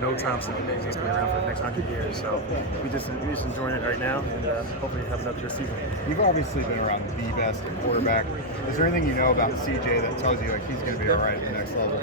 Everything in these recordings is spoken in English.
no time soon. He's going to be around for the next 100 years. So we just enjoying it right now, and hopefully have another good season. You've obviously been around the best quarterback. Is there anything you know about CJ that tells you like he's going to be all right at the next level?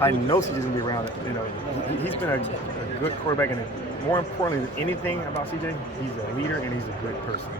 I know CJ's going to be around. He's been a good quarterback, and more importantly than anything about CJ, he's a leader and he's a good person.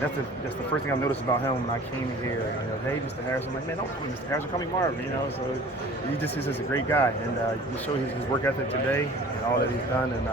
That's the first thing I noticed about him when I came here. Hey, Mr. Harrison, I'm like, man, don't call me Mr. Harrison, call me Marvin. So he's just a great guy, and he showed his work ethic today and all that he's done, and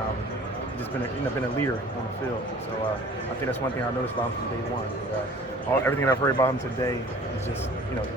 he's just been a leader on the field. So I think that's one thing I noticed about him from day one. Everything that I've heard about him today is just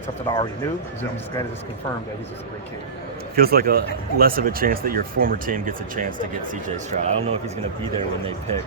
something I already knew. So I'm just glad to just confirm that he's just a great kid. Feels like a less of a chance that your former team gets a chance to get CJ Stroud. I don't know if he's going to be there when they pick.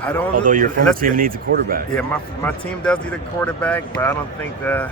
I don't. Although your former team needs a quarterback. Yeah, my team does need a quarterback, but I don't think that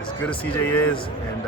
as good as CJ is, and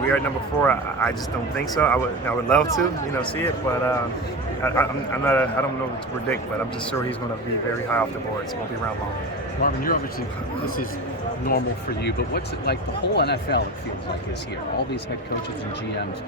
we are at number 4. I just don't think so. I would love to, see it, but I don't know what to predict, but I'm just sure he's going to be very high off the board. So he won't be around long. Marvin, you're obviously, this is normal for you, but what's it like? The whole NFL, it feels like, is here. All these head coaches and GMs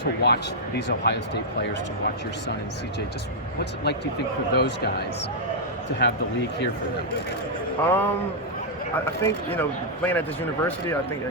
to watch these Ohio State players, to watch your son and CJ. Just what's it like, do you think, for those guys to have the league here for them? I think playing at this university, I think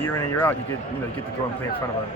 year in and year out, you get to go and play in front of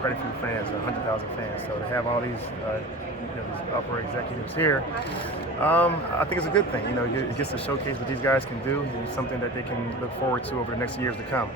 quite a few fans, 100,000 fans. So to have all these these upper executives here, I think it's a good thing. It gets to showcase what these guys can do, and something that they can look forward to over the next years to come.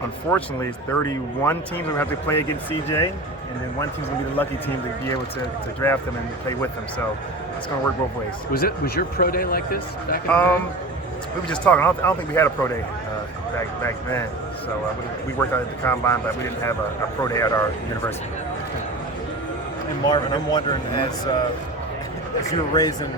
Unfortunately, it's 31 teams that have to play against CJ, and then one team's going to be the lucky team to be able to draft them and play with them. So it's going to work both ways. Was your pro day like this back in the day? We were just talking. I don't think we had a pro day back then. So we worked out at the combine, but we didn't have a pro day at our university. And Marvin, I'm wondering, as you were raising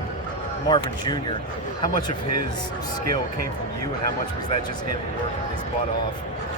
Marvin Jr., how much of his skill came from you, and how much was that just him working his butt off,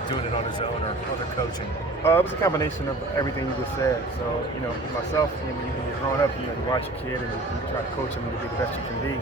doing it on his own, or other coaching? It was a combination of everything you just said. So, myself, when you're growing up, you watch a kid and you try to coach him to be the best you can be.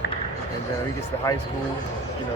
And then when he gets to high school, you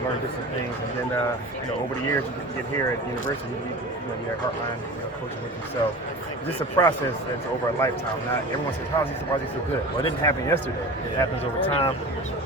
learn different things. And then, over the years, you get here at the university, you have Heartline coaching with you. So it's just a process that's over a lifetime. Not everyone says, why is he so good? Well, it didn't happen yesterday. It happens over time.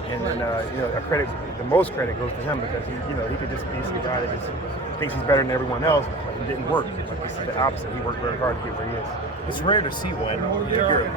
And then, the most credit goes to him, because he could just be some guy that just thinks he's better than everyone else, but it didn't work. Like, this is the opposite. He worked very hard to get where he is. It's rare to see when you're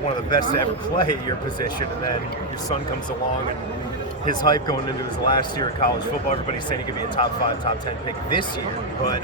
one of the best to ever play at your position, and then your son comes along and his hype going into his last year of college football. Everybody's saying he could be a top 5, top 10 pick this year, but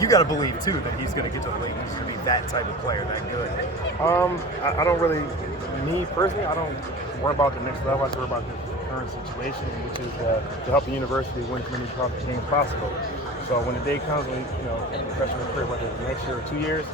you got to believe too that he's going to get to the league. He's going to be that type of player, that good. I don't really, me personally, I don't worry about the next level. I just worry about the current situation, which is to help the university win as many games as possible. So when the day comes, when freshman career, whether it's next year or 2 years,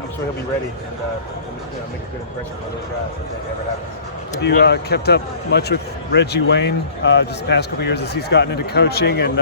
I'm sure he'll be ready and make a good impression for those guys if that ever happens. Have you kept up much with Reggie Wayne just the past couple of years as he's gotten into coaching, and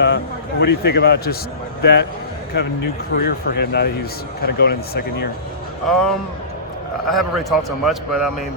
what do you think about just that kind of new career for him now that he's kind of going into the second year? I haven't really talked so much, but I mean,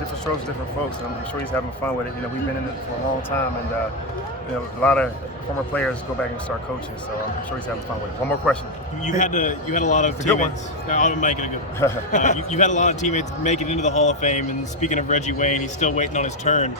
different strokes, different folks. And I'm sure he's having fun with it. We've been in it for a long time, and a lot of former players go back and start coaching. So I'm sure he's having fun with it. One more question. You had a lot of teammates. I'm making a good one. You had a lot of teammates make it into the Hall of Fame. And speaking of Reggie Wayne, he's still waiting on his turn.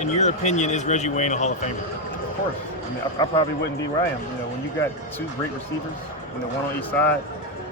In your opinion, is Reggie Wayne a Hall of Famer? Of course. I probably wouldn't be where I am. When you got 2 great receivers, one on each side,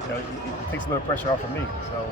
it takes a little pressure off of me. So,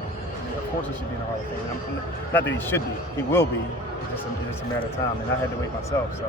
of course, he should be in the Hall of Fame. Not that he should be. He will be. It's just a matter of time. And I had to wait myself. So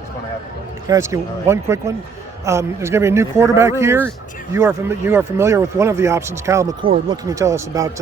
it's going to happen. Can I ask you one quick one? There's going to be a new quarterback here. You are familiar with one of the options, Kyle McCord. What can you tell us about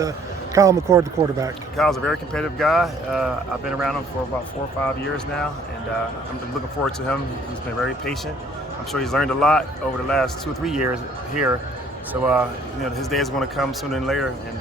Kyle McCord, the quarterback? Kyle's a very competitive guy. I've been around him for about 4 or 5 years now, and I'm looking forward to him. He's been very patient. I'm sure he's learned a lot over the last 2 or 3 years here. So, his day is going to come sooner than later, and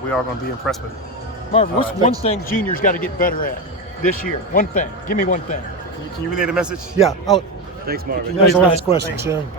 we are going to be impressed with it. Marvin, what's one thing Junior's got to get better at this year? One thing. Give me one thing. Can you relay the message? Yeah. Thanks, Marvin. That was the last question, Tim.